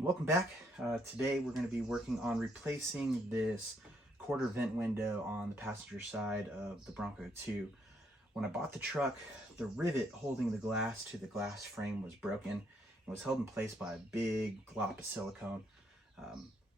Welcome back. Today we're going to be working on replacing this quarter vent window on the passenger side of the Bronco II. When I bought the truck, the rivet holding the glass to the glass frame was broken and was held in place by a big glop of silicone.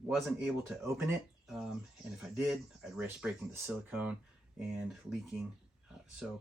Wasn't able to open it, and if I did, I'd risk breaking the silicone and leaking. So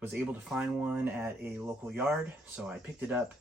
was able to find one at a local yard, so I picked it up,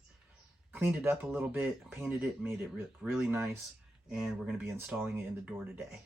cleaned it up a little bit, painted it, made it look really nice, and we're going to be installing it in the door today.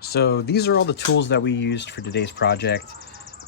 So these are all the tools that we used for today's project.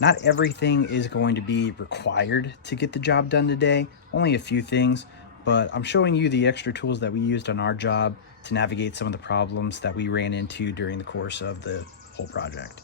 Not everything is going to be required to get the job done today, only a few things, but I'm showing you the extra tools that we used on our job to navigate some of the problems that we ran into during the course of the whole project.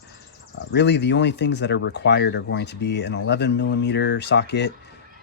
Really, the only things that are required are going to be an 11mm socket,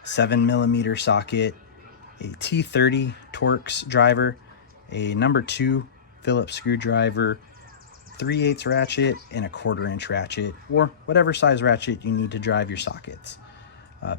7mm socket, a T30 Torx driver, a number 2 Phillips screwdriver, 3/8 ratchet, and a 1/4" ratchet, or whatever size ratchet you need to drive your sockets.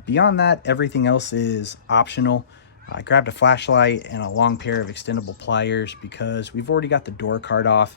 Beyond that, everything else is optional. I grabbed a flashlight and a long pair of extendable pliers because we've already got the door card off.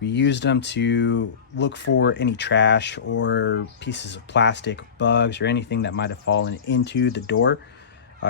We used them to look for any trash or pieces of plastic, bugs, or anything that might have fallen into the door,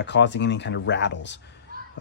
causing any kind of rattles.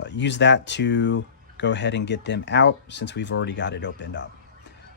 Use that to go ahead and get them out since we've already got it opened up.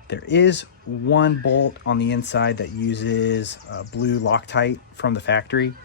There is one bolt on the inside that uses blue Loctite from the factory,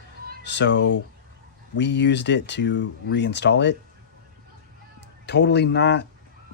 so we used it to reinstall it. Totally not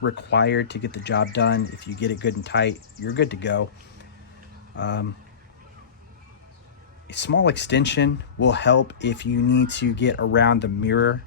required to get the job done. If you get it good and tight, you're good to go. A small extension will help if you need to get around the mirror.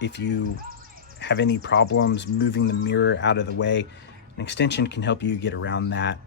If you have any problems moving the mirror out of the way, an extension can help you get around that.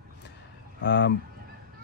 The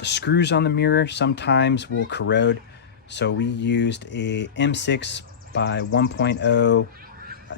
screws on the mirror sometimes will corrode, so we used a M6 by 1.0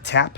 tap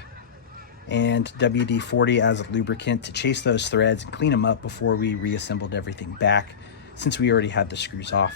and WD-40 as a lubricant to chase those threads and clean them up before we reassembled everything back, since we already had the screws off.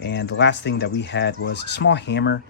And the last thing that we had was a small hammer.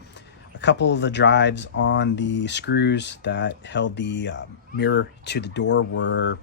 A couple of the drives on the screws that held the mirror to the door were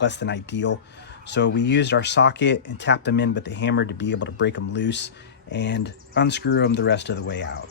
less than ideal, so we used our socket and tapped them in with the hammer to be able to break them loose and unscrew them the rest of the way out.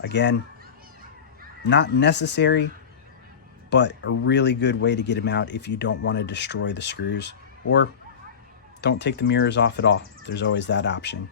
Again, not necessary, but a really good way to get them out if you don't want to destroy the screws, or don't take the mirrors off at all. There's always that option.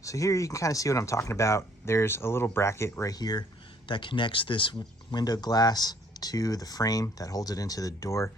So here you can kind of see what I'm talking about. There's a little bracket right here that connects this window glass to the frame that holds it into the door.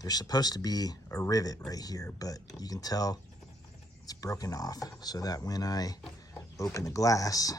There's supposed to be a rivet right here, but you can tell it's broken off, so that when I open the glass,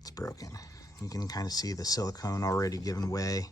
it's broken. You can kind of see the silicone already giving way.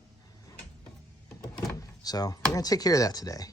So we're gonna take care of that today.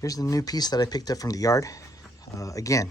Here's the new piece that I picked up from the yard. Again,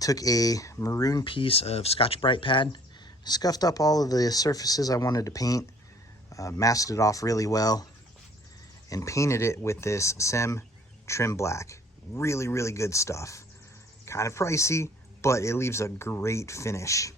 took a maroon piece of Scotch-Brite pad, scuffed up all of the surfaces I wanted to paint, masked it off really well, and painted it with this Sem Trim Black. Really, really good stuff. Kind of pricey, but it leaves a great finish.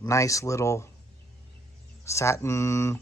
Nice little satin,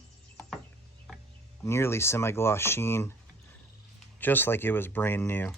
nearly semi-gloss sheen, just like it was brand new.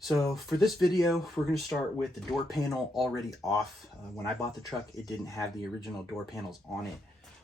So for this video, we're going to start with the door panel already off. When I bought the truck, it didn't have the original door panels on it.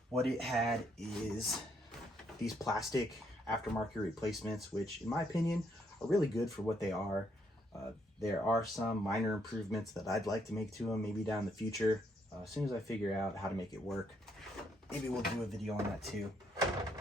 What it had is these plastic aftermarket replacements, which in my opinion are really good for what they are. There are some minor improvements that I'd like to make to them, maybe down in the future. As soon as I figure out how to make it work, maybe we'll do a video on that too.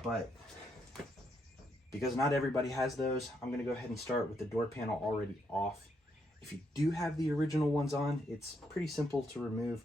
But because not everybody has those, I'm going to go ahead and start with the door panel already off. If you do have the original ones on, it's pretty simple to remove.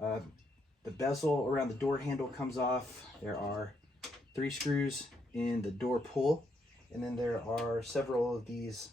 The bezel around the door handle comes off. There are 3 screws in the door pull, and then there are several of these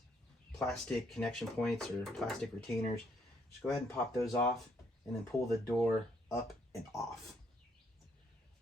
plastic connection points or plastic retainers. Just go ahead and pop those off and then pull the door up and off.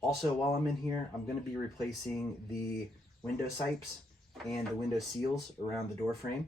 Also, while I'm in here, I'm going to be replacing the window sipes. and the window seals around the door frame.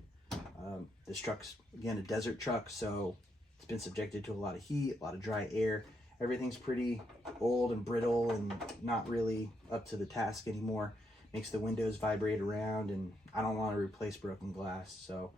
This truck's, again, a desert truck, so it's been subjected to a lot of heat, a lot of dry air. Everything's pretty old and brittle and not really up to the task anymore. Makes the windows vibrate around, and I don't want to replace broken glass. So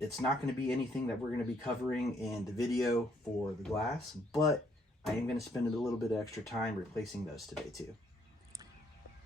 it's not going to be anything that we're going to be covering in the video for the glass, but I am going to spend a little bit of extra time replacing those today too.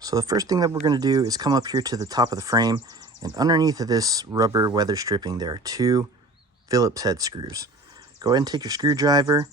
So the first thing that we're going to do is come up here to the top of the frame, and underneath of this rubber weather stripping there are 2 Phillips head screws. Go ahead and take your screwdriver,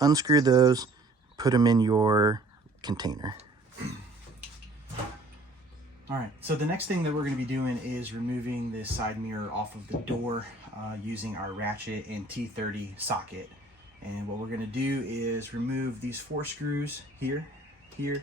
unscrew those, put them in your container. All right, so the next thing that we're going to be doing is removing this side mirror off of the door using our ratchet and T30 socket. And what we're going to do is remove these 4 screws here, here,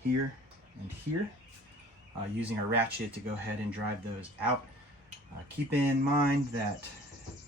here, and here using our ratchet to go ahead and drive those out. Keep in mind that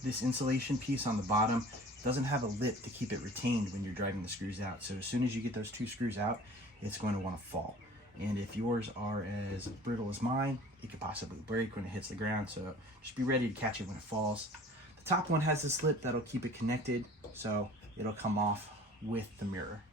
this insulation piece on the bottom doesn't have a lip to keep it retained when you're driving the screws out. So as soon as you get those 2 screws out, it's going to want to fall. And if yours are as brittle as mine, it could possibly break when it hits the ground. So just be ready to catch it when it falls. The top one has this lip that'll keep it connected, so it'll come off with the mirror.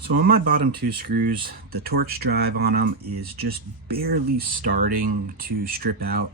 So on my bottom 2 screws, the Torx drive on them is just barely starting to strip out.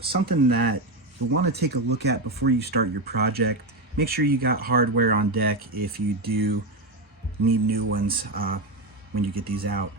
Something that you'll want to take a look at before you start your project. Make sure you got hardware on deck if you do need new ones when you get these out.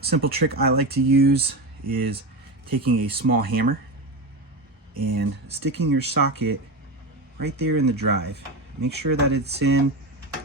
Simple trick I like to use is taking a small hammer and sticking your socket right there in the drive. Make sure that it's in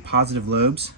positive lobes,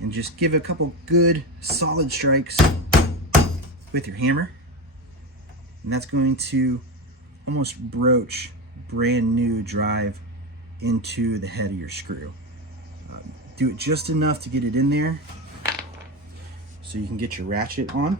and just give a couple good solid strikes with your hammer, and that's going to almost broach brand new drive into the head of your screw. Do it just enough to get it in there so you can get your ratchet on,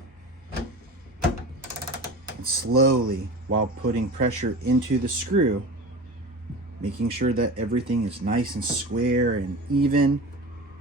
and slowly, while putting pressure into the screw, making sure that everything is nice and square and even,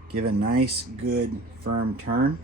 give a nice good firm turn,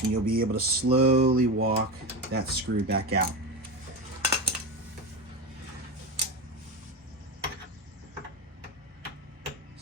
and you'll be able to slowly walk that screw back out.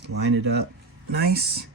Line it up nice.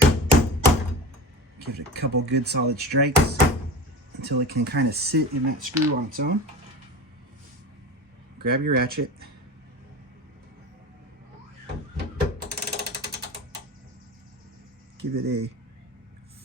Give it a couple good solid strikes until it can kind of sit in that screw on its own. Grab your ratchet. Give it a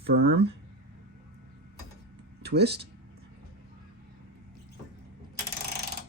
firm twist.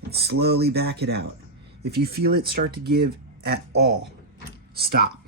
And slowly back it out. If you feel it start to give at all, stop.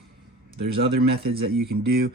There's other methods that you can do,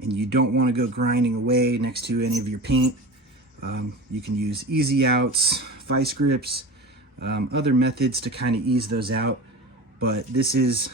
and you don't want to go grinding away next to any of your paint. You can use easy outs, vice grips, other methods to kind of ease those out, but this is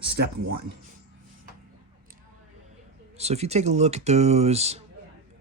step 1. So if you take a look at those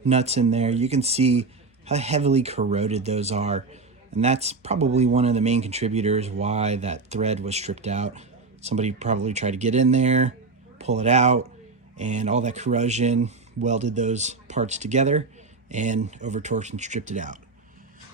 nuts in there, you can see how heavily corroded those are, and that's probably one of the main contributors why that thread was stripped out. Somebody probably tried to get in there, pull it out, and all that corrosion welded those parts together and over torqued and stripped it out.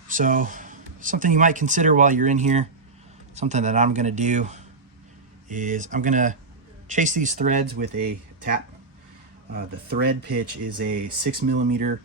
So something you might consider while you're in here, something that I'm gonna do is I'm gonna chase these threads with a tap. The thread pitch is a 6mm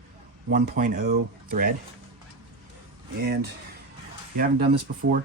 1.0 thread. And if you haven't done this before,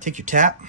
take your tap,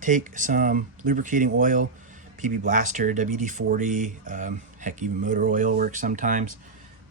take some lubricating oil, PB Blaster, WD-40, heck, even motor oil works sometimes,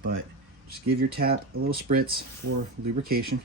but just give your tap a little spritz for lubrication.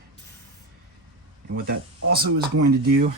And what that also is going to do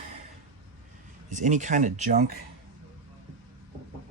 is any kind of junk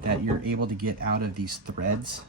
that you're able to get out of these threads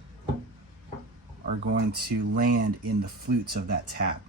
are going to land in the flutes of that tap.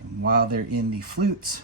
And while they're in the flutes,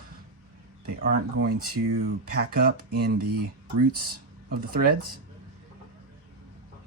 they aren't going to pack up in the roots of the threads,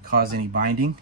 cause any binding,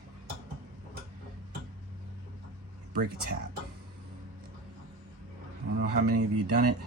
break a tap. I don't know how many of you done it.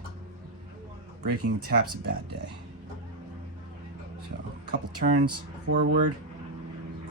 Breaking a tap's a bad day. So a couple turns forward,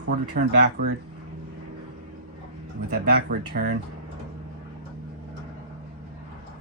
quarter turn backward. And with that backward turn,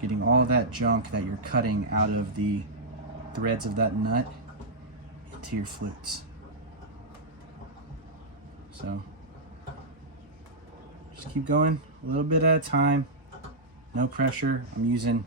getting all of that junk that you're cutting out of the threads of that nut into your flutes. So just keep going a little bit at a time, no pressure. I'm using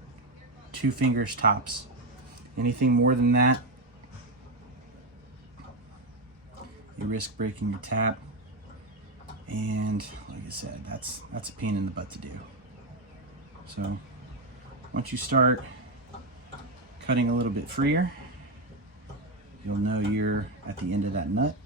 2 fingers tops. Anything more than that, you risk breaking your tap. And like I said, that's a pain in the butt to do. So once you start cutting a little bit freer, you'll know you're at the end of that nut.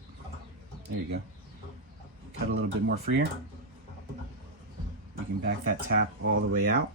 There you go. Cut a little bit more freer. You can back that tap all the way out.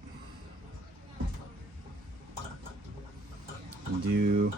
And do,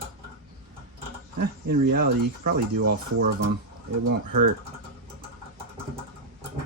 in reality, you could probably do all 4 of them. It won't hurt. But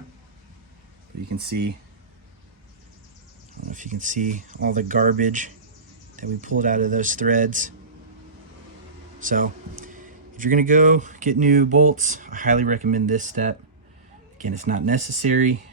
you can see, I don't know if you can see all the garbage that we pulled out of those threads. So if you're gonna go get new bolts, I highly recommend this step. Again, it's not necessary,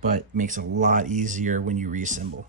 but makes it a lot easier when you reassemble.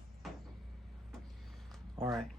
All right,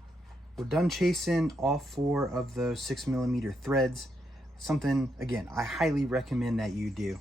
we're done chasing all 4 of those 6mm threads. Something, again, I highly recommend that you do.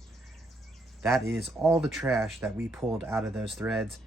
That is all the trash that we pulled out of those threads.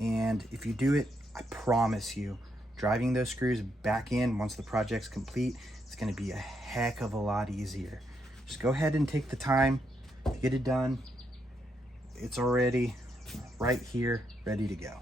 And if you do it, I promise you, driving those screws back in once the project's complete, it's gonna be a heck of a lot easier. Just go ahead and take the time to get it done. It's already right here, ready to go.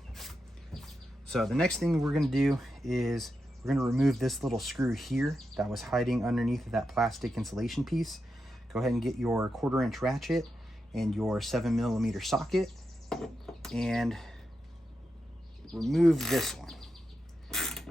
So the next thing we're gonna do is we're gonna remove this little screw here that was hiding underneath that plastic insulation piece. Go ahead and get your 1/4" ratchet and your 7mm socket and remove this one.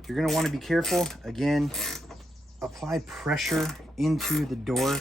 You're gonna wanna be careful. Again, apply pressure into the door.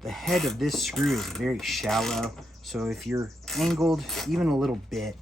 The head of this screw is very shallow, so if you're angled even a little bit,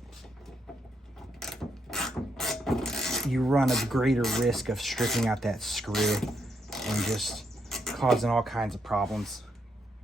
you run a greater risk of stripping out that screw and just causing all kinds of problems.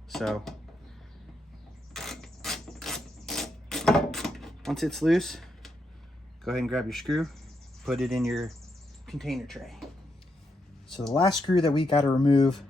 So once it's loose, go ahead and grab your screw, put it in your container tray. So the last screw that we got to remove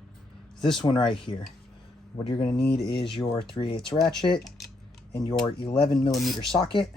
is this one right here. What you're going to need is your 3/8 ratchet and your 11mm socket.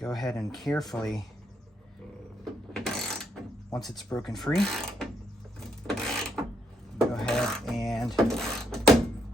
Go ahead and carefully, once it's broken free, go ahead and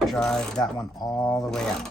drive that one all the way out.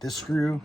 This screw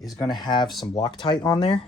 is going to have some Loctite on there.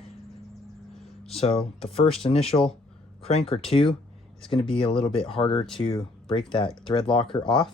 So the first initial crank or 2 is going to be a little bit harder to break that thread locker off.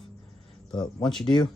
But once you do,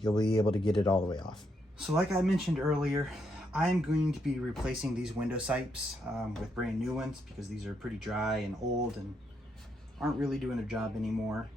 you'll be able to get it all the way off. So like I mentioned earlier, I'm going to be replacing these window sipes with brand new ones because these are pretty dry and old and aren't really doing their job anymore.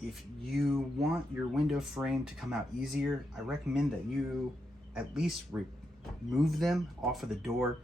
If you want your window frame to come out easier, I recommend that you at least remove them off of the door.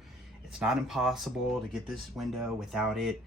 It's not impossible to get this window without it.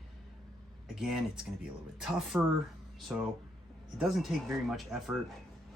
Again, it's going to be a little bit tougher, so it doesn't take very much effort.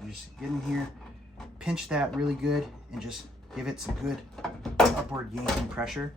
You just get in here, pinch that really good, and just give it some good upward yanking pressure.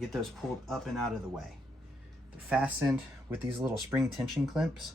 Get those pulled up and out of the way. They're fastened with these little spring tension clamps,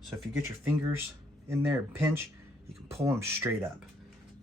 so if you get your fingers in there and pinch, you can pull them straight up.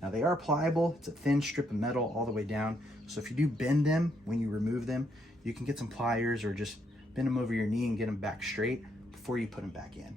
Now they are pliable. It's a thin strip of metal all the way down, so if you do bend them when you remove them, you can get some pliers or just bend them over your knee and get them back straight before you put them back in.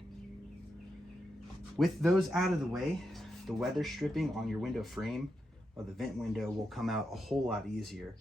With those out of the way, the weather stripping on your window frame or the vent window will come out a whole lot easier.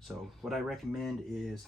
So what I recommend is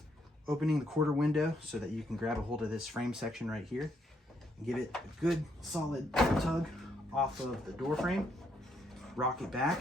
opening the 1/4 window so that you can grab a hold of this frame section right here and give it a good solid tug off of the door frame. Rock it back.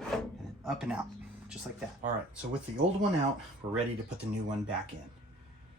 And up and out, just like that. All right, so with the old one out, we're ready to put the new one back in.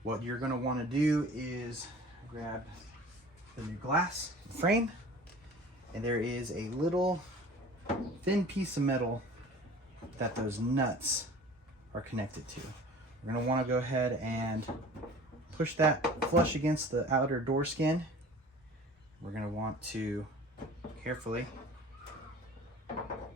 What you're gonna wanna do is Grab the new glass frame, and there is a little thin piece of metal that those nuts are connected to. We're going to want to go ahead and push that flush against the outer door skin. We're going to want to carefully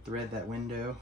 thread that window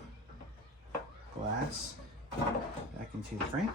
glass back into the frame.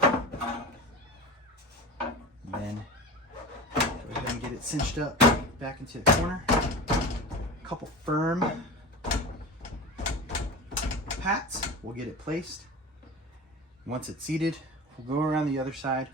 And then go ahead and get it cinched up back into the corner. A couple firm pats will get it placed. Once it's seated, we'll go around the other side.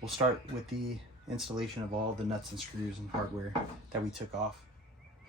We'll start with the installation of all the nuts and screws and hardware that we took off.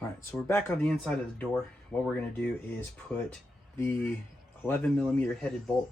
All right, so we're back on the inside of the door. What we're gonna do is put the 11mm headed bolt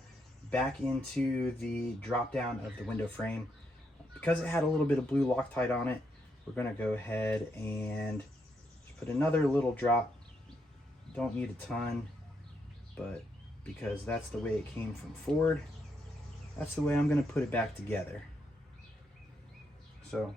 back into the drop down of the window frame. Because it had a little bit of blue Loctite on it, we're gonna go ahead and just put another little drop. Don't need a ton, but because that's the way it came from Ford, that's the way I'm gonna put it back together. So,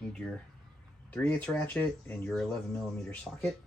need your 3/8 ratchet and your 11mm socket.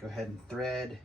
Go ahead and thread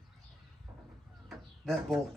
that bolt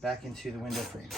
back into the window frame.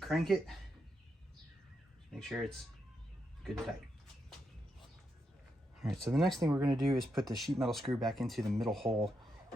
Crank it, make sure it's good and tight. All right, so the next thing we're going to do is put the sheet metal screw back into the middle hole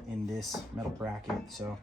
in this metal bracket. So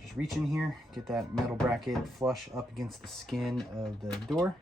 just reach in here, get that metal bracket flush up against the skin of the door,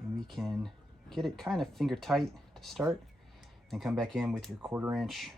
and we can get it kind of finger tight to start, and come back in with your 1/4 inch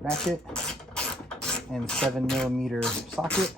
ratchet and 7mm socket.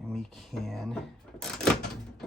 And we can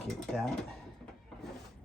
get that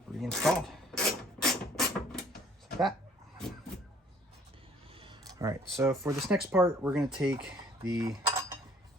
reinstalled, just like that. All right, so for this next part, we're gonna take the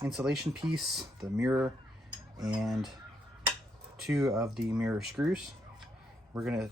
insulation piece, the mirror, and 2 of the mirror screws. We're gonna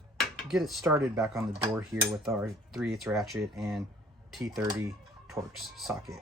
get it started back on the door here with our 3/8 ratchet and T30 Torx socket.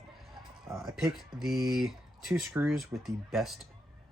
I picked the 2 screws with the best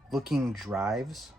looking drives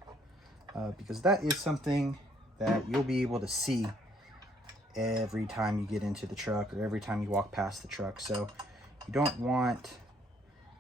because that is something that you'll be able to see every time you get into the truck or every time you walk past the truck. So you don't want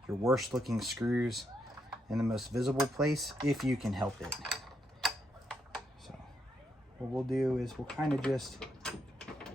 your worst looking screws in the most visible place if you can help it. So what we'll do is we'll kind of just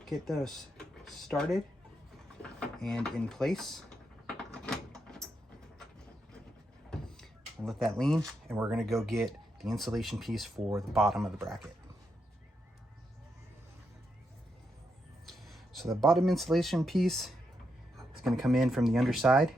get those started and in place. And let that lean, and we're gonna go get the insulation piece for the bottom of the bracket. So the bottom insulation piece is gonna come in from the underside,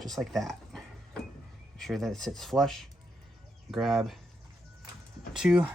just like that. Make sure that it sits flush. Grab 2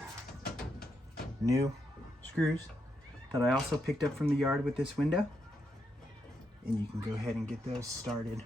new screws that I also picked up from the yard with this window, and you can go ahead and get those started.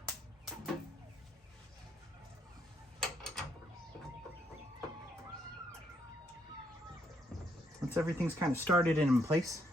Once everything's kind of started and in place,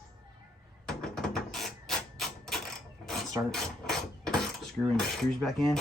start screwing the screws back in.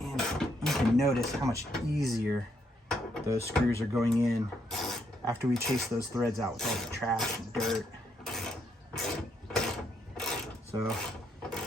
And you can notice how much easier those screws are going in after we chase those threads out with all the trash and dirt. So,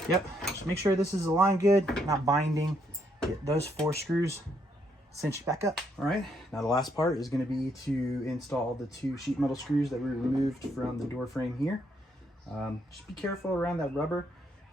yep, just make sure this is aligned good, not binding. Get those 4 screws cinched back up. All right, now the last part is going to be to install the 2 sheet metal screws that we removed from the door frame here. Just be careful around that rubber.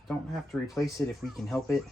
Don't have to replace it if we can help it.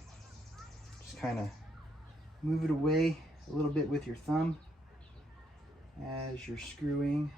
Just kind of move it away a little bit with your thumb as you're screwing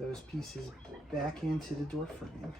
those pieces back into the door frame.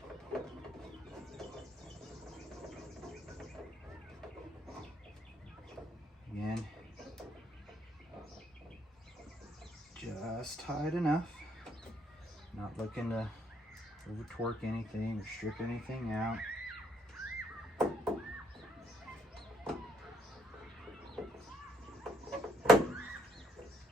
Again, just tight enough. Not looking to over torque anything or strip anything out.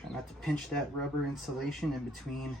Try not to pinch that rubber insulation in between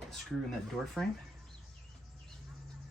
the screw and that door frame.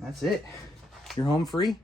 That's it. You're home free.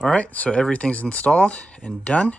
All right, so everything's installed and done.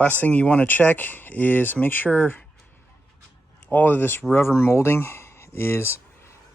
Last thing you want to check is make sure all of this rubber molding is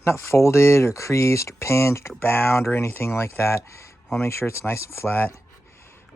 not folded or creased or pinched or bound or anything like that. Want to make sure it's nice and flat.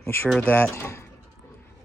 Make sure that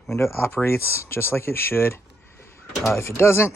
window operates just like it should. If it doesn't,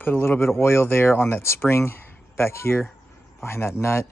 put a little bit of oil there on that spring back here behind that nut.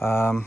The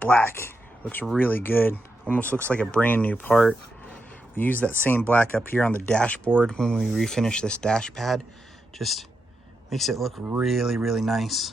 black looks really good. Almost looks like a brand new part. We use that same black up here on the dashboard when we refinish this dash pad. Just makes it look really, really nice.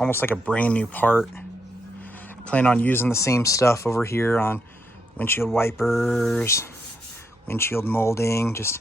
Almost like a brand new part. Plan on using the same stuff over here on windshield wipers, windshield molding, just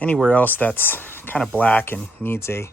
anywhere else that's kind of black and needs a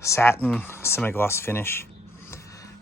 satin semi-gloss finish.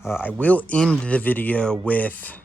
I will end the video with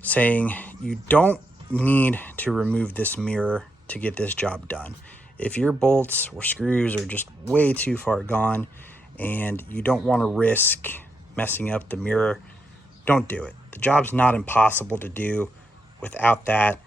saying you don't need to remove this mirror to get this job done. If your bolts or screws are just way too far gone and you don't want to risk messing up the mirror, don't do it. The job's not impossible to do without that.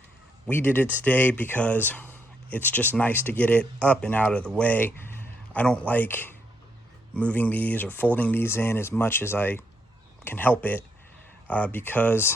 We did it today because it's just nice to get it up and out of the way. I don't like moving these or folding these in as much as I can help it because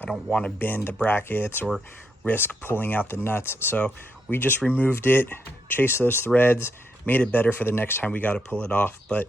I don't want to bend the brackets or risk pulling out the nuts. So we just removed it, chased those threads, made it better for the next time we got to pull it off, but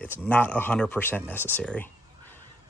it's not 100% necessary.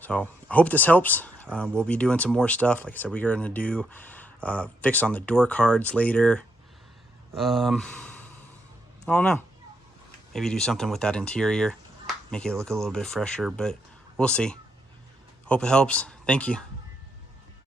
So I hope this helps. We'll be doing some more stuff. Like I said, we're going to do fix on the door cards later. I don't know. Maybe do something with that interior, make it look a little bit fresher, but we'll see. Hope it helps. Thank you.